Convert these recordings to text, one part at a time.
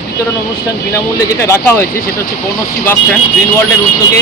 গাছ বিতরণ অনুষ্ঠান বিনামূল্যে যেটা রাখা হয়েছে সেটা হচ্ছে কর্ণশ্রী বাস স্ট্যান্ড গ্রিন ওয়ার্ল্ডের উদ্যোগে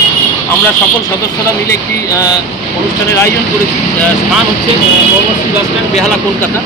আমরা সকল সদস্যরা মিলে একটি অনুষ্ঠানের আয়োজন করেছি। স্থান হচ্ছে কর্ণশ্রী বাস স্ট্যান্ড, বেহালা, কলকাতা।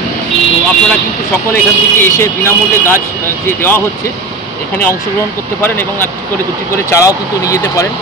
তো আপনারা কিন্তু সকলে এখান থেকে এসে বিনামূল্যে গাছ যে দেওয়া হচ্ছে এখানে অংশগ্রহণ করতে পারেন এবং একটি করে দুটি করে চারাও কিন্তু নিয়ে যেতে পারেন।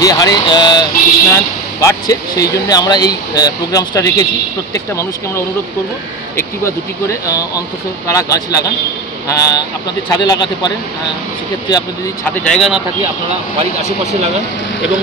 যে হারে উষ্ণায়ন বাড়ছে সেই জন্য আমরা এই প্রোগ্রামসটা রেখেছি। প্রত্যেকটা মানুষকে আমরা অনুরোধ করব একটি বা দুটি করে অন্তত তারা গাছ লাগান। আপনাদের ছাদে লাগাতে পারেন, সেক্ষেত্রে আপনাদের যদি ছাদে জায়গা না থাকে আপনারা বাড়ির আশেপাশে লাগান এবং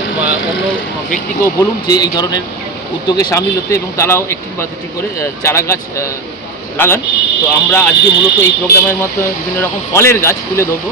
অন্য ব্যক্তিকেও বলুন যে এই ধরনের উদ্যোগে সামিল হতে এবং তারাও একটি বা দুটি করে চারা গাছ লাগান। তো আমরা আজকে মূলত এই প্রোগ্রামের মাধ্যমে বিভিন্ন রকম ফলের গাছ তুলে ধরবো।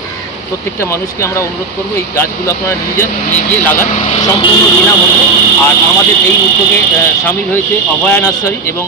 প্রত্যেকটা মানুষকে আমরা অনুরোধ করব এই গাছগুলো আপনারা নিয়ে গিয়ে লাগান সম্পূর্ণ বিনামূল্যে। আর আমাদের এই উদ্যোগে সামিল হয়েছে অভয়া নার্সারি এবং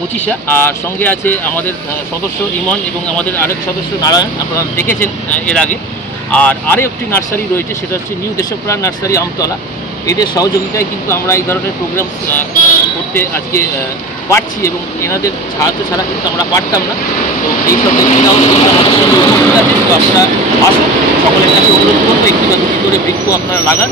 মুচিশা, আর সঙ্গে আছে আমাদের সদস্য ইমন এবং আমাদের আরেক সদস্য নারায়ণ, আপনারা দেখেছেন এর আগে। আর আরেকটি নার্সারি রয়েছে সেটা হচ্ছে নিউ দেশপ্রাণ নার্সারি, আমতলা। এদের সহযোগিতায় কিন্তু আমরা এই ধরনের প্রোগ্রাম করতে আজকে পারছি এবং এনাদের সাহায্য ছাড়া কিন্তু আমরা পারতাম না। তো এইসব ব্যক্তিরাও কিন্তু আমাদের সঙ্গে উপস্থিত আছেন। তো আপনারা আসুন, সকলের কাছে অনুরোধ করবো একটি বা দুটি করে বৃক্ষ আপনারা লাগান,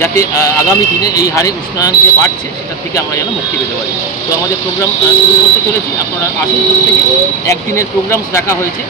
যাতে আগামী দিনে এই হারে উষ্ণায়ন যে বাড়ছে সেটার থেকে আমরা যেন মুক্তি পেতে পারি। তো আমাদের প্রোগ্রাম শুরু করতে চলেছি, আপনারা আসুন। প্রত্যেকে একদিনের প্রোগ্রামস রাখা হয়েছে।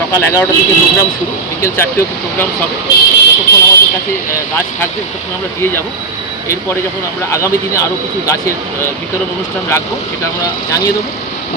সকাল 11টা থেকে প্রোগ্রাম শুরু, বিকেল 4টে অবধি প্রোগ্রামস হবে। যতক্ষণ আমাদের কাছে গাছ থাকবে ততক্ষণ আমরা দিয়ে যাব। এরপরে যখন আমরা আগামী দিনে আরও কিছু গাছের বিতরণ অনুষ্ঠান রাখবো সেটা আমরা জানিয়ে দেবো।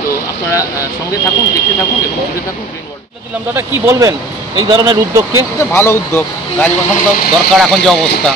তো আপনারা সঙ্গে থাকুন, দেখতে থাকুন এবং ঘুরে থাকুন। গ্রিন ওয়ার্ল্ড দিলাম। দাদা কী বলবেন এই ধরনের উদ্যোগকে? ভালো উদ্যোগ, গাছ বসানো তো দরকার এখন যে অবস্থা।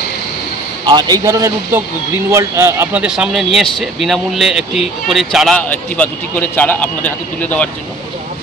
আর এই ধরনের উদ্যোগ গ্রিন ওয়ার্ল্ড আপনাদের সামনে নিয়ে এসছে বিনামূল্যে একটি করে চারা, একটি বা দুটি করে চারা আপনাদের হাতে তুলে দেওয়ার জন্য।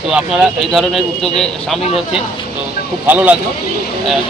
তো আপনারা এই ধরনের উদ্যোগে সামিল হচ্ছেন, তো খুব ভালো লাগলো।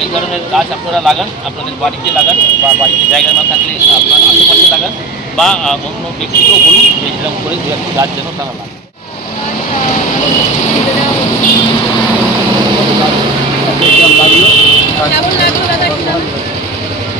এই ধরনের গাছ আপনারা লাগান, আপনাদের বাড়িতে লাগান বা বাড়িতে জায়গা না থাকলে আপনার আশেপাশে লাগান বা অন্য ব্যক্তিকেও বলুন এইরকম করে দু একটি গাছ যেন তারা লাগান।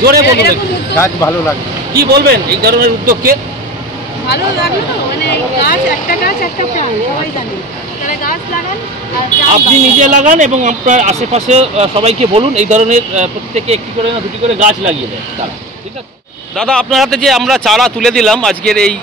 জোরে বলুন। গাছ ভালো লাগলো। কি বলবেন এই ধরনের উদ্যোগকে? ভালো লাগলো, মানে গাছ একটা গাছ একটা প্রাণ, সবাই জানে। তারা গাছ লাগান, আপনি নিজে লাগান এবং আপনার আশেপাশে সবাইকে বলুন এই ধরনের প্রত্যেকে একটি করে না দুটি করে গাছ লাগিয়ে দেয় তারা। ঠিক আছে দাদা, আপনার হাতে যে আমরা চারা তুলে দিলাম আজকের এই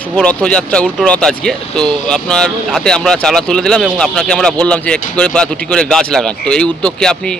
শুভ রথযাত্রা, উল্টো রথ আজকে, তো আপনার হাতে আমরা চারা তুলে দিলাম এবং আপনাকে আমরা বললাম যে একটি করে বা দুটি করে গাছ লাগান। তো এই উদ্যোগকে আপনি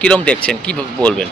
কীরকম দেখছেন, কী বলবেন?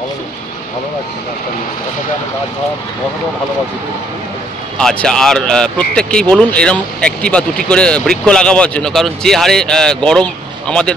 আচ্ছা, আর প্রত্যেককেই বলুন এরকম একটি বা দুটি করে বৃক্ষ লাগাবার জন্য, কারণ যে হারে গরম আমাদের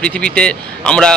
পৃথিবীতে আমরা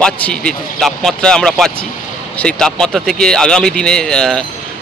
পাচ্ছি, যে তাপমাত্রা আমরা পাচ্ছি, সেই তাপমাত্রা থেকে আগামী দিনে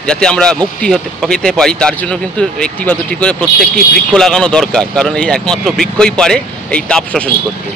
যাতে আমরা মুক্তি পেতে পারি তার জন্য কিন্তু একটি বা দুটি করে প্রত্যেকটি বৃক্ষ লাগানো দরকার, কারণ এই একমাত্র বৃক্ষই পারে এই তাপ শোষণ করতে।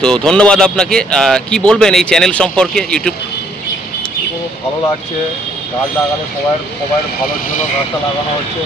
তো ধন্যবাদ আপনাকে। কি বলবেন এই চ্যানেল সম্পর্কে? ইউটিউব খুব ভালো লাগছে, গাছ লাগানো সবার ভালোর জন্য গাছটা লাগানো হচ্ছে।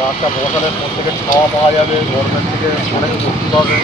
গাছটা বসালে প্রত্যেকের ছাওয়া পাওয়া যাবে, গরমের থেকে অনেক মুক্তি পাবে।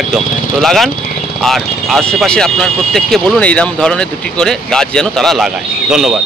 একদম, তো লাগান। আর আশেপাশে আপনার প্রত্যেককে বলুন এইরকম ধরনের দুটি করে গাছ যেন তারা লাগায়। ধন্যবাদ।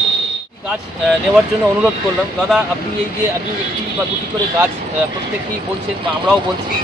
গাছ নেওয়ার জন্য অনুরোধ করলাম। দাদা, আপনি এই যে আপনি একটি বা দুটি করে গাছ প্রত্যেকেই বলছেন বা আমরাও বলছি,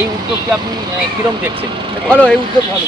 এই উদ্যোগকে আপনি কীরকম দেখছেন? ভালো, এই উদ্যোগ ভালো।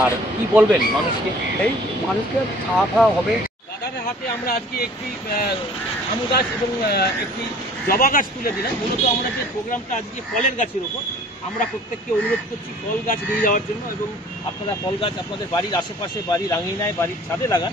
আর কি বলবেন মানুষকে? এই মানুষকে খাওয়া খাওয়া হবে। দাদার হাতে আমরা আজকে একটি আমু গাছ এবং একটি জবা গাছ তুলে দিলাম। মূলত আমরা যে প্রোগ্রামটা আজকে ফলের গাছের উপর, আমরা প্রত্যেককে অনুরোধ করছি ফল গাছ নিয়ে যাওয়ার জন্য এবং আপনারা ফল গাছ আপনাদের বাড়ির আশেপাশে, বাড়ির আঙিনায়, বাড়ির ছাদে লাগান।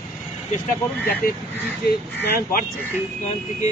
চেষ্টা করুন যাতে পৃথিবীর যে উষ্ণায়ন বাড়ছে সেই উষ্ণায়ন থেকে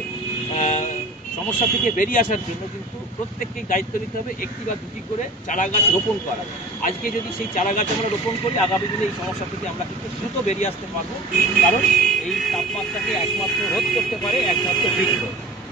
সমস্যা থেকে বেরিয়ে আসার জন্য কিন্তু প্রত্যেককেই দায়িত্ব নিতে হবে একটি বা দুটি করে চারা গাছ রোপণ করা। আজকে যদি সেই চারা গাছ আমরা রোপণ করি আগামী দিনে এই সমস্যা থেকে আমরা কিন্তু দ্রুত বেরিয়ে আসতে পারবো, কারণ এই তাপমাত্রাকে একমাত্র রোধ করতে পারে একমাত্র বৃক্ষ।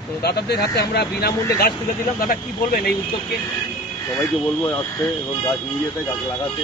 তো দাদাদের হাতে আমরা বিনামূল্যে গাছ তুলে দিলাম। দাদা কি বলবেন এই উদ্যোগকে? সবাইকে বলবো আসতে এবং গাছ নিয়ে যেতে, গাছ লাগাতে,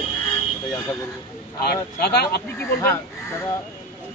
এটাই আশা করবো। আর দাদা আপনি কি বলবেন? তারা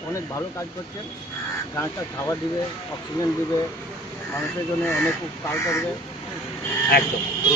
অনেক ভালো কাজ করছেন, গাছটা খাবার দিবে, অক্সিজেন দিবে, মানুষের জন্য অনেক উপকার করবে। একদম, তো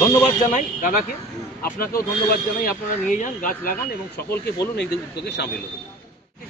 ধন্যবাদ জানাই দাদাকে, আপনাকেও ধন্যবাদ জানাই। আপনারা নিয়ে যান, গাছ লাগান এবং সকলকে বলুন এই উদ্যোগে সামিল হন।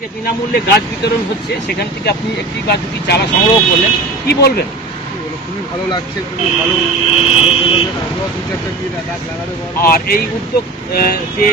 যে বিনামূল্যে গাছ বিতরণ হচ্ছে সেখান থেকে আপনি একটি বা দুটি চারা সংগ্রহ করলেন, কি বলবেন? খুবই ভালো লাগছে, খুবই ভালো। আমরাও 2-4টা গাছ লাগাতে পারবো। আর এই উদ্যোগ যে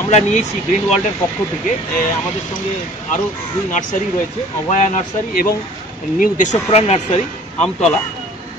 আমরা নিয়েছি গ্রিন ওয়ার্ল্ডের পক্ষ থেকে, আমাদের সঙ্গে আরও 2 নার্সারি রয়েছে, অভয়া নার্সারি এবং নিউ দেশপ্রাণ নার্সারি আমতলা।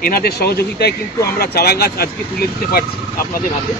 এনাদের সহযোগিতায় কিন্তু আমরা চারা গাছ আজকে তুলে দিতে পারছি আপনাদের হাতে।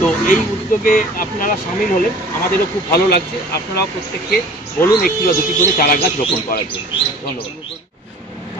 তো এই উদ্যোগে আপনারা সামিল হলেন, আমাদেরও খুব ভালো লাগছে। আপনারাও প্রত্যেককে বলুন 1টি বা 2টি করে চারা গাছ রোপণ করার জন্য। ধন্যবাদ।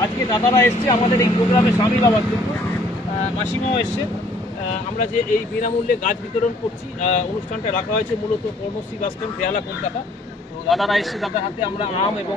আজকে দাদারা এসছে আমাদের এই প্রোগ্রামে সামিল হওয়ার জন্য, মাসিমাও এসছে। আমরা যে এই বিনামূল্যে গাছ বিতরণ করছি, অনুষ্ঠানটা রাখা হয়েছে মূলত কর্মশ্রী বাস স্ট্যান্ড বেহালা কলকাতা। তো দাদারা এসছে, দাদার হাতে আমরা আম এবং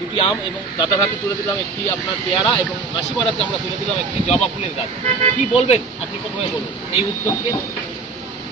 2টি আম, এবং দাদার হাতে তুলে দিলাম একটি আপনার পেয়ারা, এবং মাসিমার হাতে আমরা তুলে দিলাম একটি জবা ফুলের গাছ। কি বলবেন আপনি, প্রথমে বলুন এই উদ্যোগকে।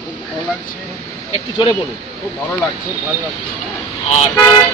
খুব ভালো লাগছে, একটু জোরে বলুন। খুব ভালো লাগছে, ভালো লাগছে। আর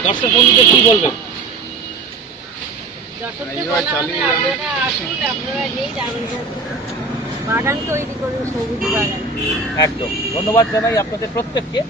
দর্শক বন্ধুদের কি বলবেন? বাগান তৈরি করুন, সবুজ বাগান। একদম ধন্যবাদ জানাই আপনাদের প্রত্যেককে।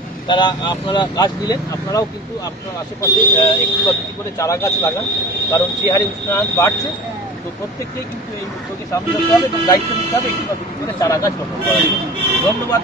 আপনারা গাছ দিলেন, আপনারাও কিন্তু আপনার আশেপাশে 1টি বা 2টি করে চারা গাছ লাগান, কারণ যে হারে উষ্ণায়ন বাড়ছে। তো প্রত্যেককেই কিন্তু এই উদ্যোগে সামিল হতে হবে এবং দায়িত্ব নিতে হবে 1টি বা 2টি করে চারা গাছ রোপণ করার জন্য। ধন্যবাদ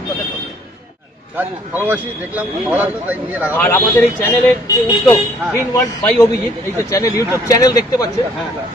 আপনাদের প্রত্যেককে। গাছ ভালোবাসি, দেখলাম ভালো লাগলো, তাই নিয়ে লাগাবো। আর আমাদের এই চ্যানেলের যে উদ্যোগ গ্রিন ওয়ার্ল্ড বাই অভিজিৎ, এই যে চ্যানেল, ইউটিউব চ্যানেল দেখতে পাচ্ছেন,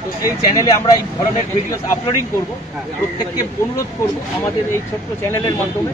তো এই চ্যানেলে আমরা এই ধরনের ভিডিওস আপলোডিং করব। প্রত্যেককে অনুরোধ করব আমাদের এই ছোট্ট চ্যানেলের মাধ্যমে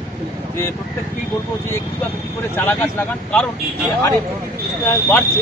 যে প্রত্যেককেই বলবো যে 1টি বা 2টি করে চারা গাছ লাগান, কারণ যে হারে উষ্ণায়ন বাড়ছে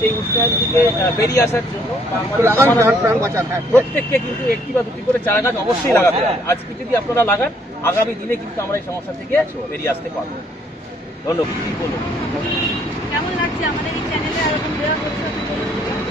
সেই উষ্ণায়ন থেকে বেরিয়ে আসার জন্য প্রত্যেককে কিন্তু 1টি বা 2টি করে চারা গাছ অবশ্যই লাগাতে হবে। আজকে যদি আপনারা লাগান, আগামী দিনে কিন্তু আমরা এই সমস্যা থেকে বেরিয়ে আসতে পারবো। ধন্যবাদ। কি বলুন, কেমন লাগছে আমাদের এই চ্যানেলে এরকম দেওয়া হচ্ছে?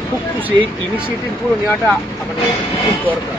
খুব খুশি। এই ইনিশিয়েটিভ পুরো নেওয়াটা মানে খুব দরকার।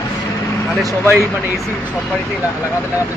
মানে সবাই মানে এসি সব বাড়িতেই লাগাতে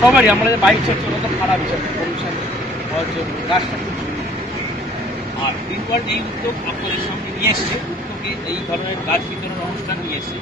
সবারই, আমাদের বাইক চলছে কত খারাপ হিসাবে পলিউশন হওয়ার জন্য গাছটা খুব। আর গ্রিন ওয়ার্ল্ড এই উদ্যোগ আপনাদের সামনে নিয়ে এসছে, উদ্যোগে এই ধরনের গাছ বিতরণ অনুষ্ঠান নিয়ে এসছে।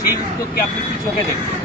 সেই উদ্যোগকে আপনি কি চোখে দেখছেন?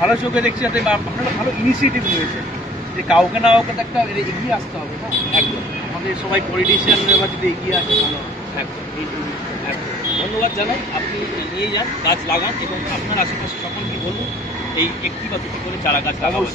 ভালো চোখে দেখছি, যাতে আপনারা ভালো ইনিশিয়েটিভ নিয়েছেন, যে কাউকে না কাউকে একটা এগিয়ে আসতে হবে না। একদম আমাদের সবাই পলিটিশিয়ান বা যদি এগিয়ে আসে ভালো হবে। একদম একদম ধন্যবাদ জানাই। আপনি নিয়ে যান, গাছ লাগান, এবং আপনার আশেপাশে সকলকে বলুন এই 1টি বা 2টি করে চারা গাছ লাগাবেন।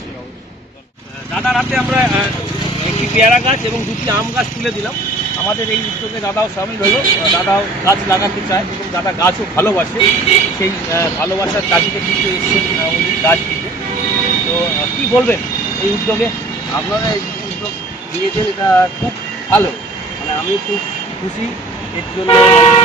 দাদার হাতে আমরা 1টি পেয়ারা গাছ এবং 2টি আম গাছ তুলে দিলাম। আমাদের এই উদ্যোগে দাদাও সামিল হলো, দাদাও গাছ লাগাতে চায় এবং দাদা গাছও ভালোবাসে। সেই ভালোবাসার কাজে কিন্তু এসছেন উনি গাছ দিতে। তো কি বলবেন এই উদ্যোগে? আপনারা এই উদ্যোগ দিয়েছেন, এটা খুব ভালো। মানে আমি খুব খুশি এর জন্য।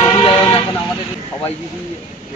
সমুদায় এখন আমাদের সবাই যদি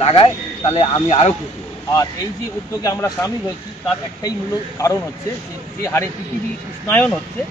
লাগায় তাহলে আমি আরও খুশি। আর এই যে উদ্যোগে আমরা সামিল হয়েছি তার একটাই মূল কারণ হচ্ছে যে হারে পৃথিবী উষ্ণায়ন হচ্ছে,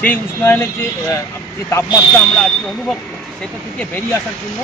সেই উষ্ণায়নের যে তাপমাত্রা আমরা আজকে অনুভব করছি, সেটা থেকে বেরিয়ে আসার জন্য,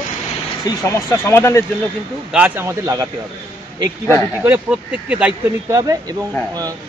সেই সমস্যা সমাধানের জন্য কিন্তু গাছ আমাদের লাগাতে হবে। 1টি বা 2টি করে প্রত্যেককে দায়িত্ব নিতে হবে এবং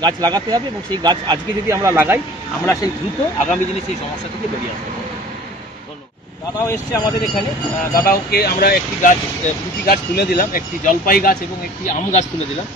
গাছ লাগাতে হবে, এবং সেই গাছ আজকে যদি আমরা লাগাই, আমরা সেই দ্রুত আগামী দিনে সেই সমস্যা থেকে বেরিয়ে আসতে পারবো। ধন্যবাদ। দাদাও এসছে আমাদের এখানে, দাদাওকে আমরা 2টি গাছ তুলে দিলাম, একটি জলপাই গাছ এবং একটি আম গাছ তুলে দিলাম।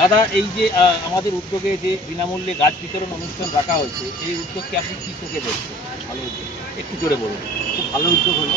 দাদা, এই যে আমাদের উদ্যোগে যে বিনামূল্যে গাছ বিতরণ অনুষ্ঠান রাখা হয়েছে, এই উদ্যোগকে আপনি কী চোখে দেখছেন? ভালো উদ্যোগ, একটু জোরে বলুন। খুব ভালো উদ্যোগ হলো।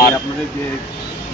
আর আপনাদের যে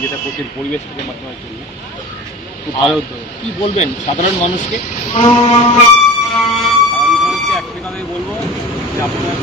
যেটা করছেন পরিবেশটাকে বাঁচানোর জন্য খুব ভালো উদ্যোগ। কী বলবেন সাধারণ মানুষকে? আমি বলছি একটাই বলবো যে আপনার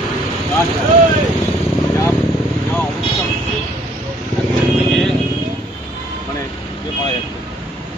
গাছ যা অবস্থা হচ্ছে মানে করা যাচ্ছে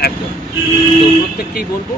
একদম। তো প্রত্যেককেই বলবো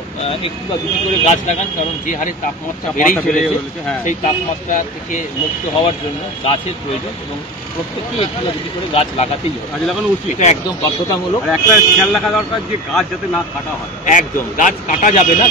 1টি বা 2টি করে গাছ লাগান, কারণ যে হারে তাপমাত্রা বেড়েই চলেছে, সেই তাপমাত্রা থেকে মুক্ত হওয়ার জন্য গাছের প্রয়োজন, এবং প্রত্যেককেই 1টি বা 2টি করে গাছ লাগাতেই হবে। গাছ লাগানো উচিত, এটা একদম বাধ্যতামূলক। আর একটা খেয়াল রাখা দরকার যে গাছ যাতে না কাটা হয়। একদম, গাছ কাটা যাবে না,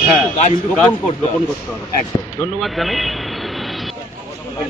কিন্তু গাছ রোপণ করতে হবে। একদম, ধন্যবাদ জানাই।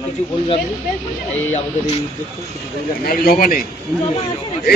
কিছু বলবেন আপনি এই আমাদের এই উদ্যোগকে কিছু বলবেন?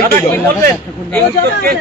দাদা, কি বলবেন এই উদ্যোগকে?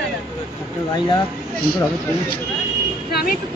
আমি একটু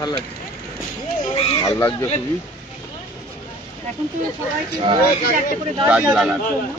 ভালো লাগছে, ভালো লাগছে খুবই। এখন তো সবাইকে বলছি যে একটা করে গাছ লাগানোর জন্য।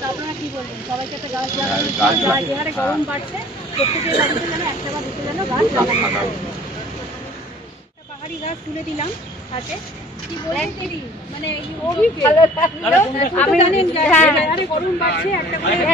তো আপনারা কি বলবেন? সবাইকে একটা গাছ লাগানোর জন্য, যে হারে গরম বাড়ছে, প্রত্যেকের বাড়িতে যেন 1টা বা 2টো যেন গাছ লাগানো হয়। একটা পাহাড়ি গাছ তুলে দিলাম হাতে, কি বলেন দিদি মানে খুবই ভালো লাগলো আপনি জানেন যে গরম বাড়ছে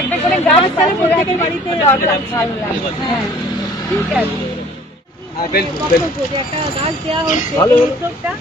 একটা করে গাছ তাহলে প্রত্যেকের বাড়িতে দরকার ভালো লাগে হ্যাঁ ঠিক আছে একটা গাছ দেওয়া হচ্ছে এই উদ্যোগটা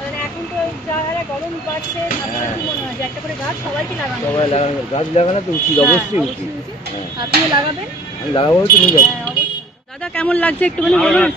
মানে এখন তো যারা গরম বাড়ছে আপনার কি মনে হয় যে একটা করে গাছ সবাইকে লাগানো গাছ লাগানো তো উচিত, অবশ্যই উচিত। আপনিও লাগাবেন? আমি লাগাবো তো নিয়ে যাবো। দাদা কেমন লাগছে একটুখানি বলুন।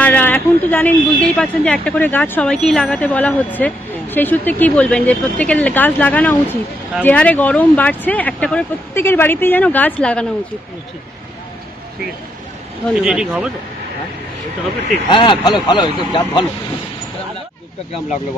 আর এখন তো জানেন, বুঝতেই পারছেন যে একটা করে গাছ সবাইকেই লাগাতে বলা হচ্ছে, সেই সূত্রে কি বলবেন যে প্রত্যেকের গাছ লাগানো উচিত? যে হারে গরম বাড়ছে একটা করে প্রত্যেকের বাড়িতেই যেন গাছ লাগানো উচিত। ধন্যবাদ। হ্যাঁ ভালো ভালো, এটা জাত ভালো। কেমন লাগলো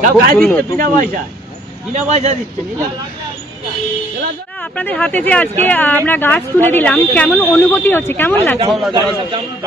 আপনাদের হাতে যে আজকে আমরা গাছ তুলে দিলাম, কেমন অনুভূতি হচ্ছে, কেমন লাগছে?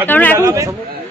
কারণ এখন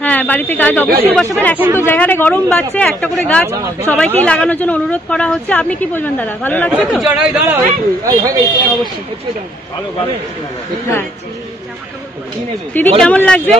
হ্যাঁ বাড়িতে গাছ অবশ্যই বসাবেন। এখন তো যে হারে গরম বাড়ছে একটা করে গাছ সবাইকেই লাগানোর জন্য অনুরোধ করা হচ্ছে। আপনি কি বলবেন দাদা, ভালো লাগছে তো? হ্যাঁ দিদি কেমন লাগছে?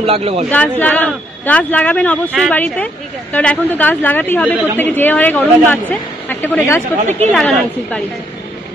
গাছ লাগাবেন অবশ্যই বাড়িতে, কারণ এখন তো গাছ লাগাতেই হবে প্রত্যেকে, যে হারে গরম বাড়ছে একটা করে গাছ প্রত্যেকেই লাগানো উচিত বাড়িতে।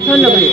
ধন্যবাদ।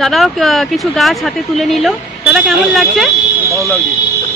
দাদাও কিছু গাছ হাতে তুলে নিল। দাদা কেমন লাগছে?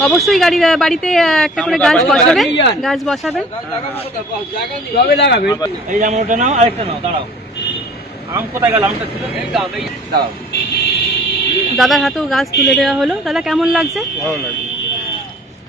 অবশ্যই বাড়িতে একটা করে গাছ বসাবেন, গাছ বসাবেন। এই যেমন ওটা নাও, আরেকটা নাও, দাঁড়াও। আম কোথায় গেল? আমটা ছিল। দাদার হাতেও গাছ তুলে দেওয়া হলো। দাদা কেমন লাগছে? ভালো লাগে,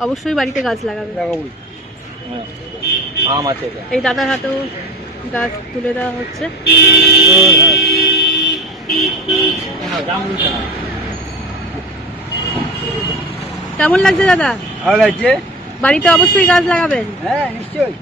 অবশ্যই বাড়িতে গাছ লাগাবে। আম আছে। এই দাদার হাতেও গাছ তুলে দেওয়া হচ্ছে। কেমন লাগছে দাদা? ভালো লাগছে। বাড়িতে অবশ্যই গাছ লাগাবেন। হ্যাঁ নিশ্চয়ই।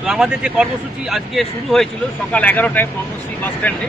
তো আমাদের যে কর্মসূচি আজকে শুরু হয়েছিল সকাল 11টায় কর্মশ্রী বাস স্ট্যান্ডে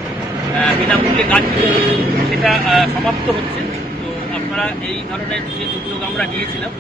বিনামূল্যে গাছ বিতরণ, সেটা সমাপ্ত হচ্ছে। তো আপনারা এই ধরনের যে উদ্যোগ আমরা নিয়েছিলাম,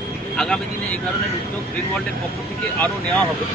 আগামী দিনে এই ধরনের উদ্যোগ গ্রিন ওয়ার্ল্ডের পক্ষ থেকে আরও নেওয়া হবে।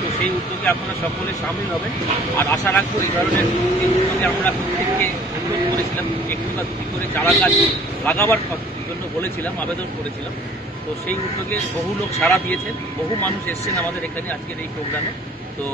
তো সেই উদ্যোগে আপনারা সকলে সামিল হবেন। আর আশা রাখবো এই ধরনের যে উদ্যোগে আমরা প্রত্যেককে অনুরোধ করেছিলাম একটু বা দুটি করে চারা গাছ লাগাবার জন্য বলেছিলাম, আবেদন করেছিলাম। তো সেই উদ্যোগে বহু লোক সাড়া দিয়েছেন, বহু মানুষ এসছেন আমাদের এখানে আজকের এই প্রোগ্রামে। তো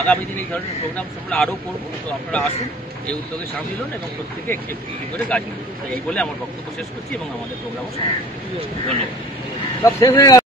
আগামী দিনে এই ধরনের প্রোগ্রাম আমরা আরও করবো। তো আপনারা আসুন, এই উদ্যোগে সামিল হন এবং প্রত্যেকে একটি একটি করে গাছ লাগান। এই বলে আমার বক্তব্য শেষ করছি এবং আমাদের প্রোগ্রামও সমাপ্ত। ধন্যবাদ। সব শেষ হয়ে গেল।